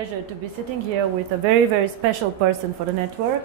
pleasure to be sitting here with a very, very special person for the network.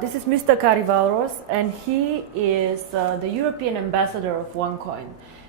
This is Mr. Kari Valros, and he is the European ambassador of Onecoin.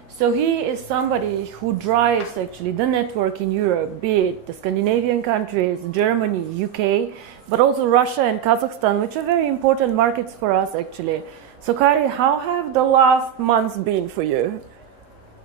So he is somebody who drives actually the network in Europe, be it the Scandinavian countries, Germany, UK, but also Russia and Kazakhstan, which are very important markets for us actually. So Kari, how have the last months been for you?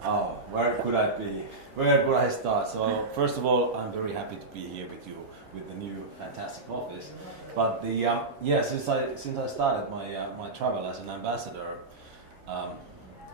Oh, where could I be? Where could I start? So first of all, I'm very happy to be here with you with the new fantastic office. But since I started my travel as an ambassador,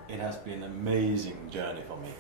it has been an amazing journey for me.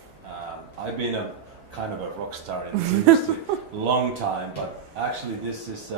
I've been a kind of a rock star in this industry long time, but actually this is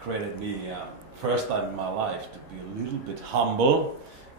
created me first time in my life to be a little bit humble,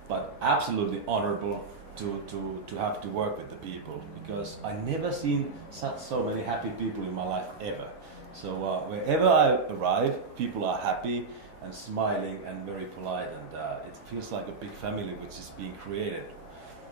but absolutely honorable to have to work with the people, because I never seen so many happy people in my life ever. So wherever I arrive, people are happy and smiling and very polite, and it feels like a big family which is being created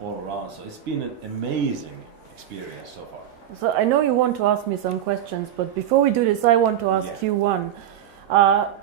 all around. So it's been an amazing experience so far. So I know you want to ask me some questions, but before we do this, I want to ask you one.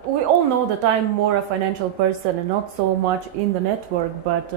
We all know that I'm more a financial person and not so much in the network, but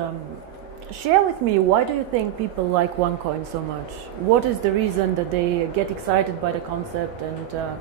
share with me, why do you think people like Onecoin so much? What is the reason that they get excited by the concept and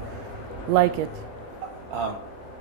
like it?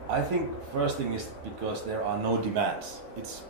I think first thing is because there are no demands. It's,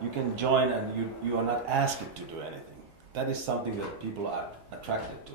you can join and you are not asked to do anything. That is something that people are attracted to.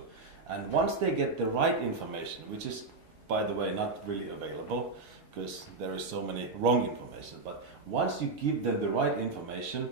And once they get the right information, which is, by the way, not really available because there is so many wrong information, but once you give them the right information,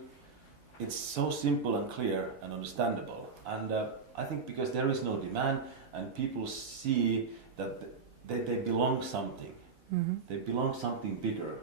it's so simple and clear and understandable. And I think because there is no demand and people see that they belong something. Mm-hmm. They belong something bigger,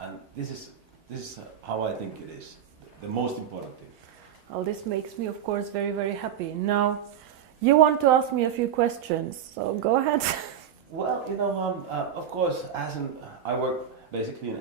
and this is how I think it is the most important thing. Well, this makes me, of course, very, very happy. Now, you want to ask me a few questions, so go ahead. Well, of course, I work basically in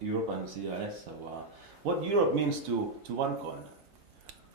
Europe and CIS. So, what Europe means to Onecoin?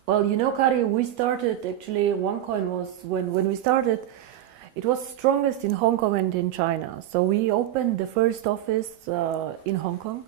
Well, Kari, we started actually. Onecoin was when we started. It was strongest in Hong Kong and in China. So we opened the first office in Hong Kong,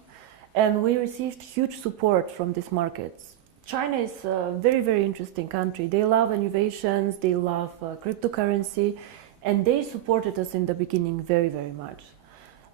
and we received huge support from these markets. China is a very, very interesting country. They love innovations, they love cryptocurrency, and they supported us in the beginning very, very much.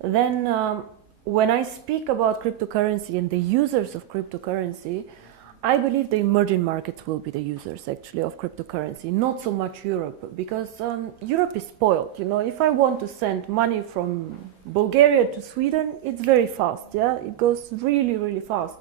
Then when I speak about cryptocurrency and the users of cryptocurrency, I believe the emerging markets will be the users actually of cryptocurrency, not so much Europe, because Europe is spoiled. If I want to send money from Bulgaria to Sweden, it's very fast, yeah? It goes really, really fast.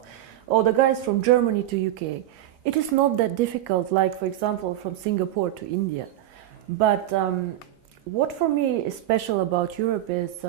Or the guys from Germany to UK. It is not that difficult, like, for example, from Singapore to India. But what for me is special about Europe is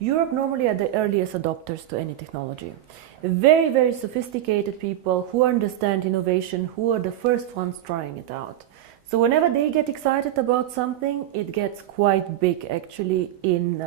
Europe normally are the earliest adopters to any technology. Very, very sophisticated people who understand innovation, who are the first ones trying it out. So whenever they get excited about something, it gets quite big actually in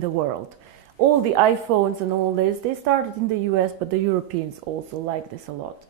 the world. All the iPhones and all this, they started in the US, but the Europeans also like this a lot.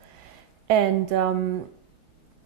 And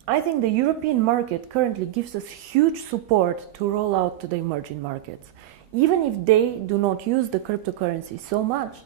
I think the European market currently gives us huge support to roll out to the emerging markets. Even if they do not use the cryptocurrency so much,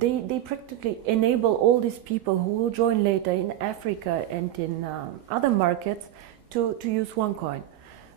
they practically enable all these people who will join later in Africa and in other markets to use Onecoin.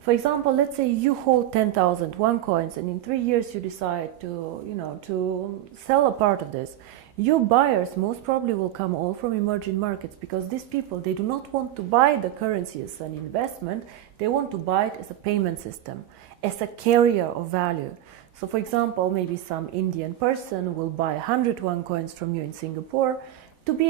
For example, let's say you hold 10,000 Onecoins, and in 3 years you decide to sell a part of this. Your buyers most probably will come all from emerging markets, because these people, they do not want to buy the currency as an investment, they want to buy it as a payment system, as a carrier of value. So for example, maybe some Indian person will buy 100 Onecoins from you in Singapore to be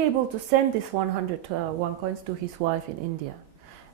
able to send this 100 Onecoins to his wife in India.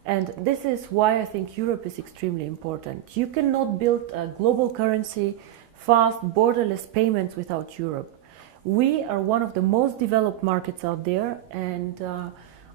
And this is why I think Europe is extremely important. You cannot build a global currency, fast, borderless payments without Europe. We are one of the most developed markets out there, and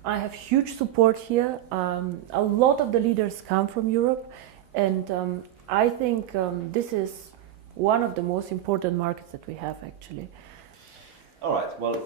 I have huge support here. A lot of the leaders come from Europe, and I think this is one of the most important markets that we have actually. All right, well,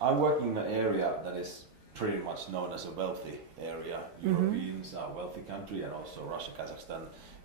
I'm working in an area that is pretty much known as a wealthy area. Europeans are a wealthy country, and also Russia, Kazakhstan,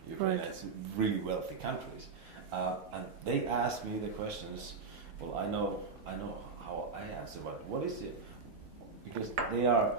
Ukraine, it's really wealthy countries. And they asked me the questions. Well, I know how I answer, but what is it? Because they are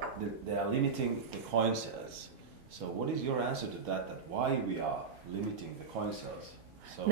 limiting the coin sales. So what is your answer to that? That why we are limiting the coin sales so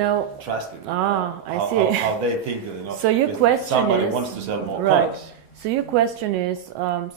drastically? I see. How they think that, you know, so your question somebody is, wants to sell more right. coins. So your question is,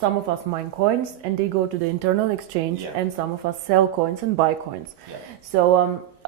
some of us mine coins and they go to the internal exchange, and some of us sell coins and buy coins. Yeah. So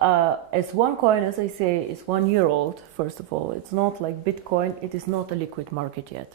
as Onecoin, as I say, is 1 year old, first of all, it's not like Bitcoin, it is not a liquid market yet.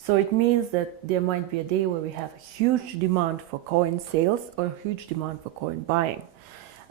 So it means that there might be a day where we have a huge demand for coin sales or a huge demand for coin buying.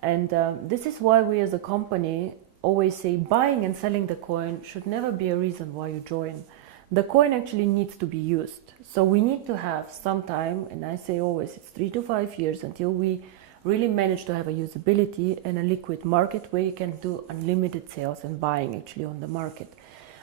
And this is why we as a company always say buying and selling the coin should never be a reason why you join. The coin actually needs to be used. So we need to have some time, and I say always it's 3 to 5 years until we really manage to have a usability and a liquid market where you can do unlimited sales and buying actually on the market.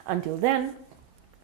Until then,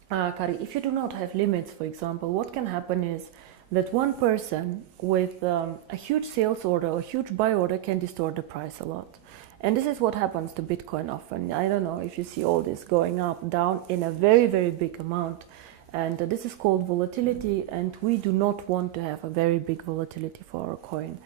Kari, if you do not have limits, for example, what can happen is that one person with a huge sales order or huge buy order can distort the price a lot. And this is what happens to Bitcoin often. I don't know if you see all this going up, down in a very, very big amount. And this is called volatility, and we do not want to have a very big volatility for our coin.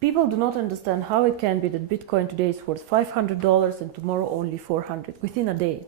People do not understand how it can be that Bitcoin today is worth $500 and tomorrow only 400 within a day.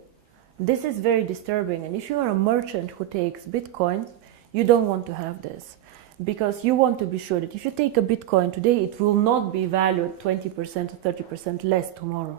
This is very disturbing, and if you are a merchant who takes Bitcoins, you don't want to have this. Because you want to be sure that if you take a Bitcoin today, it will not be valued 20% or 30% less tomorrow.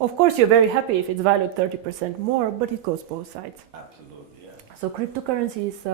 Of course, you're very happy if it's valued 30% more, but it goes both sides. Absolutely, yeah. So cryptocurrency is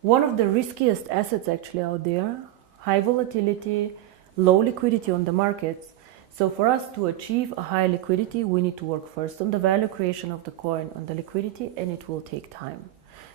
one of the riskiest assets actually out there. High volatility, low liquidity on the markets. So for us to achieve a high liquidity, we need to work first on the value creation of the coin, on the liquidity, and it will take time.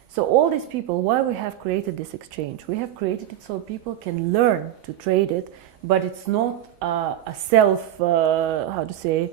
So all these people, why we have created this exchange? We have created it so people can learn to trade it, but it's not a self, the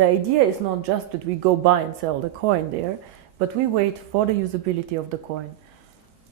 idea is not just that we go buy and sell the coin there, but we wait for the usability of the coin.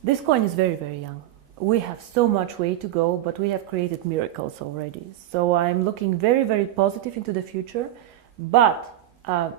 This coin is very, very young. We have so much way to go, but we have created miracles already. So I'm looking very, very positive into the future. But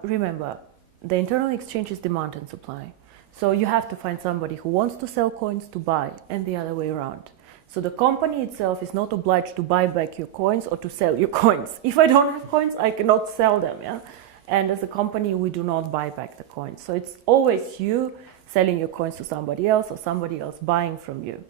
remember, the internal exchange is demand and supply. So you have to find somebody who wants to sell coins to buy, and the other way around. So the company itself is not obliged to buy back your coins or to sell your coins. If I don't have coins, I cannot sell them. Yeah? And as a company, we do not buy back the coins. So it's always you selling your coins to somebody else or somebody else buying from you.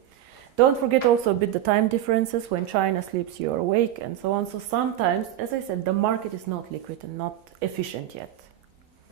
Don't forget also a bit the time differences. When China sleeps, you're awake, and so on. So sometimes, as I said, the market is not liquid and not efficient yet.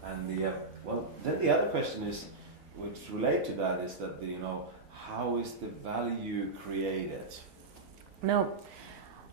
And then the other question is, which relate to that, is that how is the value created? Now,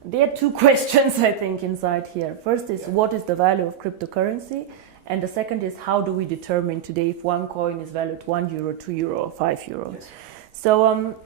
there are two questions I think inside here. First is what is the value of cryptocurrency, and the second is how do we determine today if one coin is valued €1, €2, or €5? Yes. So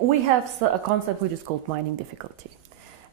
we have a concept which is called mining difficulty.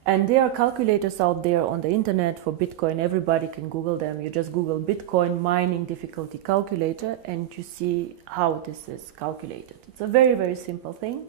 And there are calculators out there on the internet for Bitcoin. Everybody can Google them. You just Google Bitcoin mining difficulty calculator and you see how this is calculated. It's a very, very simple thing.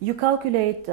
You calculate,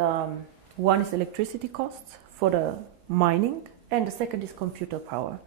one is electricity costs for the mining, and the second is computer power.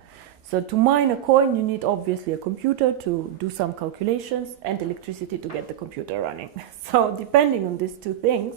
So to mine a coin, you need obviously a computer to do some calculations and electricity to get the computer running. So depending on these two things,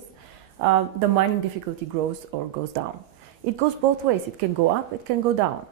the mining difficulty grows or goes down. It goes both ways. It can go up, it can go down.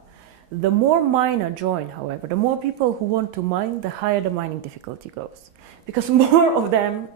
The more miner join, however, the more people who want to mine, the higher the mining difficulty goes. Because more of them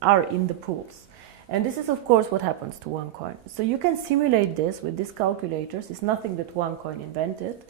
are in the pools. And this is, of course, what happens to Onecoin. So you can simulate this with these calculators. It's nothing that Onecoin invented.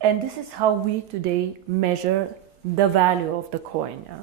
And this is how we today measure the value of the coin. Yeah?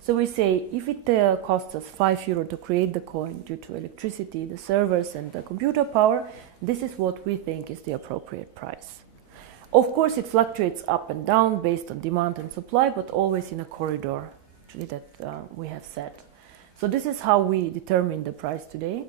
So we say if it costs us €5 to create the coin due to electricity, the servers and the computer power, this is what we think is the appropriate price. Of course, it fluctuates up and down based on demand and supply, but always in a corridor actually that we have set. So this is how we determine the price today.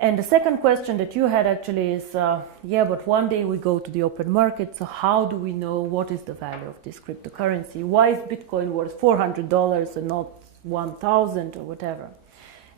And the second question that you had actually is, but one day we go to the open market, so how do we know what is the value of this cryptocurrency? Why is Bitcoin worth $400 and not 1,000 or whatever?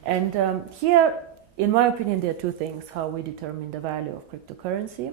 And here, in my opinion, there are two things how we determine the value of cryptocurrency.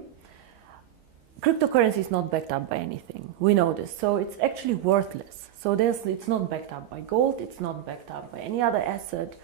Cryptocurrency is not backed up by anything. We know this. So it's actually worthless. So it's not backed up by gold. It's not backed up by any other asset.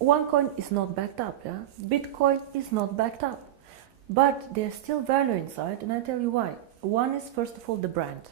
OneCoin is not backed up. Yeah? Bitcoin is not backed up. But there's still value inside, and I tell you why. One is, first of all, the brand.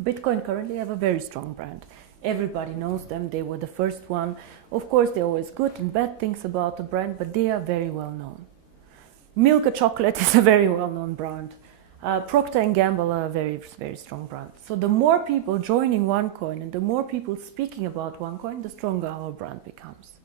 Bitcoin currently have a very strong brand. Everybody knows them. They were the first one. Of course, there are always good and bad things about the brand, but they are very well known. Milka Chocolate is a very well-known brand. Procter & Gamble are a very, very strong brand. So the more people joining OneCoin and the more people speaking about OneCoin, the stronger our brand becomes.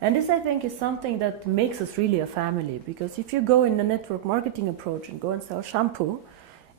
And this, I think, is something that makes us really a family, because if you go in the network marketing approach and go and sell shampoo,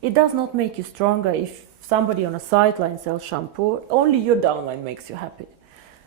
it does not make you stronger if somebody on a sideline sells shampoo. Only your downline makes you happy.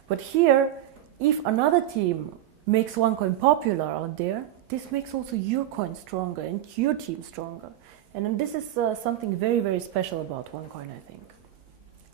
But here, if another team makes OneCoin popular out there, this makes also your coin stronger and your team stronger. And this is something very, very special about OneCoin, I think.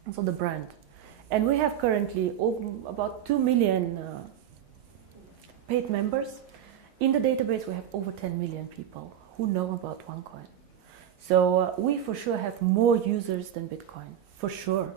And so the brand. And we have currently about 2 million paid members. In the database, we have over 10 million people who know about OneCoin. So we for sure have more users than Bitcoin, for sure.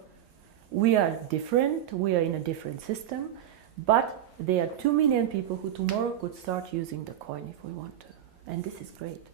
We are different, we are in a different system, but there are 2 million people who tomorrow could start using the coin if we want to. And this is great.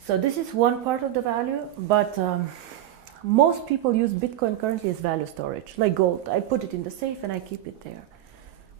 So this is one part of the value, but most people use Bitcoin currently as value storage, like gold. I put it in the safe and I keep it there,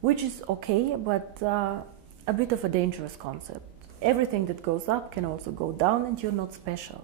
which is okay, but a bit of a dangerous concept. Everything that goes up can also go down, and you're not special.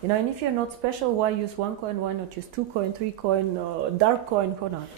You know, and if you're not special, why use one coin? Why not use 2 coin, 3 coin, dark coin, or not?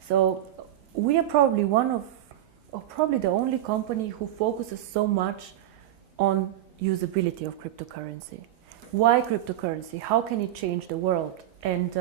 So we are probably one of, or probably the only company who focuses so much on usability of cryptocurrency. Why cryptocurrency? How can it change the world? And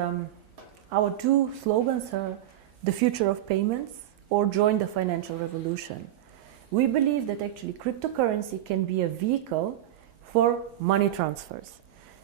our two slogans are the future of payments or join the financial revolution. We believe that actually cryptocurrency can be a vehicle for money transfers.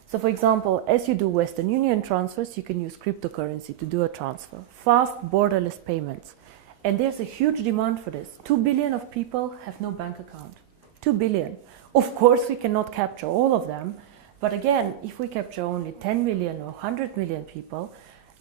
So for example, as you do Western Union transfers, you can use cryptocurrency to do a transfer. Fast, borderless payments. And there's a huge demand for this. 2 billion of people have no bank account. 2 billion. Of course, we cannot capture all of them. But again, if we capture only 10 million or 100 million people,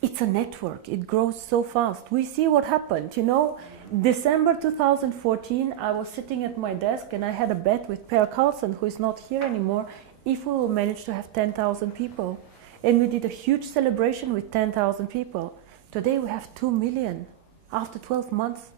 it's a network. It grows so fast. We see what happened. You know, December 2014, I was sitting at my desk and I had a bet with Per Carlson, who is not here anymore, if we will manage to have 10,000 people. And we did a huge celebration with 10,000 people. Today we have 2 million after 12 months.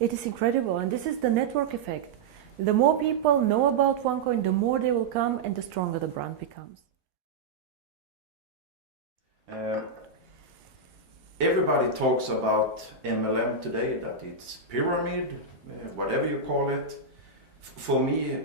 It is incredible. And this is the network effect. The more people know about OneCoin, the more they will come and the stronger the brand becomes. Everybody talks about MLM today, that it's pyramid, whatever you call it. For me,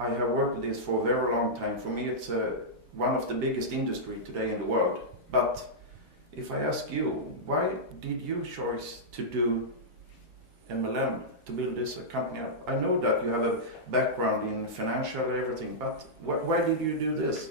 I have worked with this for a very long time. For me, it's one of the biggest industry today in the world. But if I ask you, why did you choose to do MLM, to build this company up? I know that you have a background in financial everything, but why did you do this?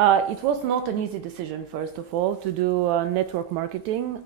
It was not an easy decision, first of all, to do network marketing.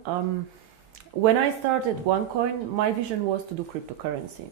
When I started OneCoin, my vision was to do cryptocurrency.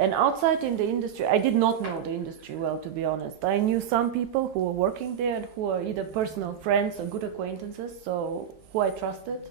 And outside in the industry, I did not know the industry well, to be honest. I knew some people who were working there who are either personal friends or good acquaintances, so who I trusted.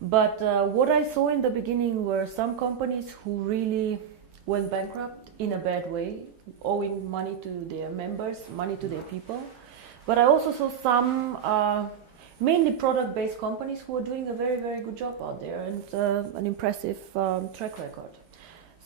But what I saw in the beginning were some companies who really went bankrupt in a bad way, owing money to their members, money to their people. But I also saw some mainly product-based companies who were doing a very, very good job out there and an impressive track record.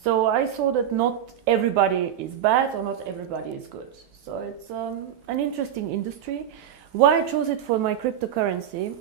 So I saw that not everybody is bad or not everybody is good. So it's an interesting industry. Why I chose it for my cryptocurrency?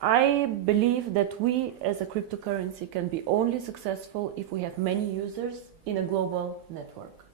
I believe that we as a cryptocurrency can be only successful if we have many users in a global network.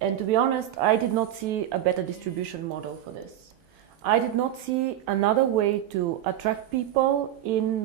And to be honest, I did not see a better distribution model for this. I did not see another way to attract people in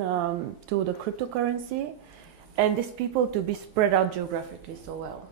to the cryptocurrency and these people to be spread out geographically so well.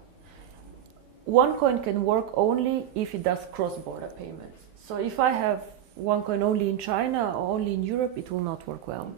OneCoin can work only if it does cross-border payments. So if I have OneCoin only in China or only in Europe, it will not work well.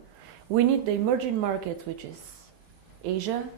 We need the emerging markets, which is Asia,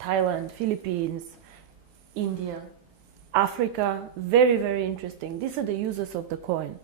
Thailand, Philippines, India, Africa, very, very interesting. These are the users of the coin.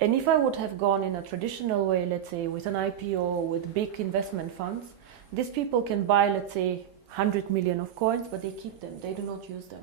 And if I would have gone in a traditional way, let's say with an IPO, with big investment funds, these people can buy, let's say, 100 million of coins, but they keep them, they do not use them.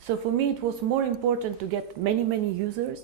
So for me, it was more important to get many, many users,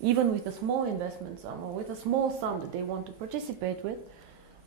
even with a small investment sum or with a small sum that they want to participate with,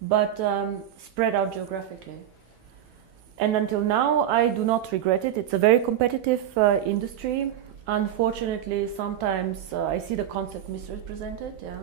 but spread out geographically. And until now, I do not regret it. It's a very competitive industry. Unfortunately, sometimes I see the concept misrepresented. Yeah?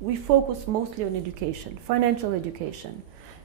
We focus mostly on education, financial education,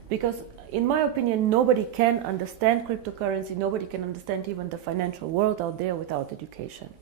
because in my opinion, nobody can understand cryptocurrency, nobody can understand even the financial world out there without education.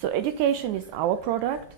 So education is our product,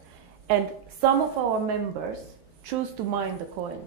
and some of our members choose to mine the coin.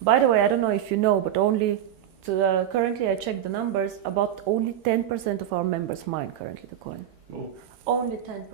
By the way, I don't know if you know, but currently I checked the numbers, about only 10% of our members mine currently the coin. Oh. Only 10%.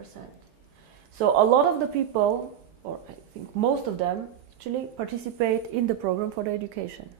So a lot of the people, or I think most of them, actually participate in the program for the education.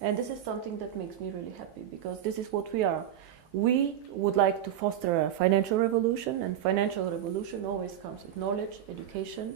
And this is something that makes me really happy, because this is what we are. We would like to foster a financial revolution, and financial revolution always comes with knowledge, education,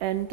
and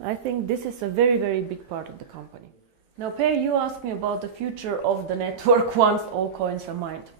I think this is a very, very big part of the company. Now, Per, you asked me about the future of the network once all coins are mined.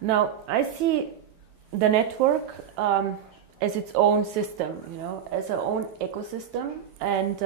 Now, I see the network as its own system, as our own ecosystem, and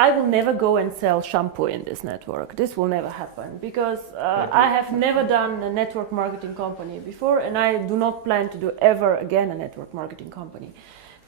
I will never go and sell shampoo in this network. This will never happen, because I have never done a network marketing company before, and I do not plan to do ever again a network marketing company.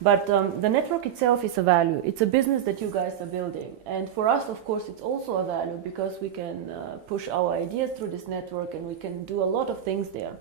But the network itself is a value. It's a business that you guys are building. And for us, of course, it's also a value, because we can push our ideas through this network, and we can do a lot of things there.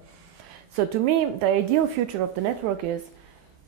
So to me, the ideal future of the network is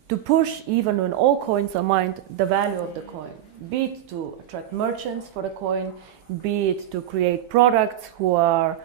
to push, even when all coins are mined, the value of the coin. Be it to attract merchants for the coin, be it to create products who are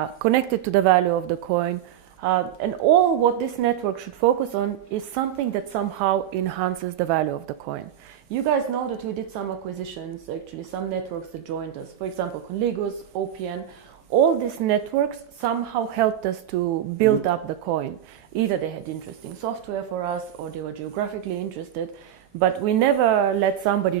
connected to the value of the coin. And all what this network should focus on is something that somehow enhances the value of the coin. You guys know that we did some acquisitions, actually, some networks that joined us. For example, Conligos, OPN. All these networks somehow helped us to build up the coin. Either they had interesting software for us, or they were geographically interested. But we never let somebody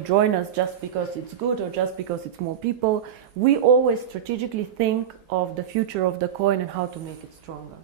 join us just because it's good or just because it's more people. We always strategically think of the future of the coin and how to make it stronger.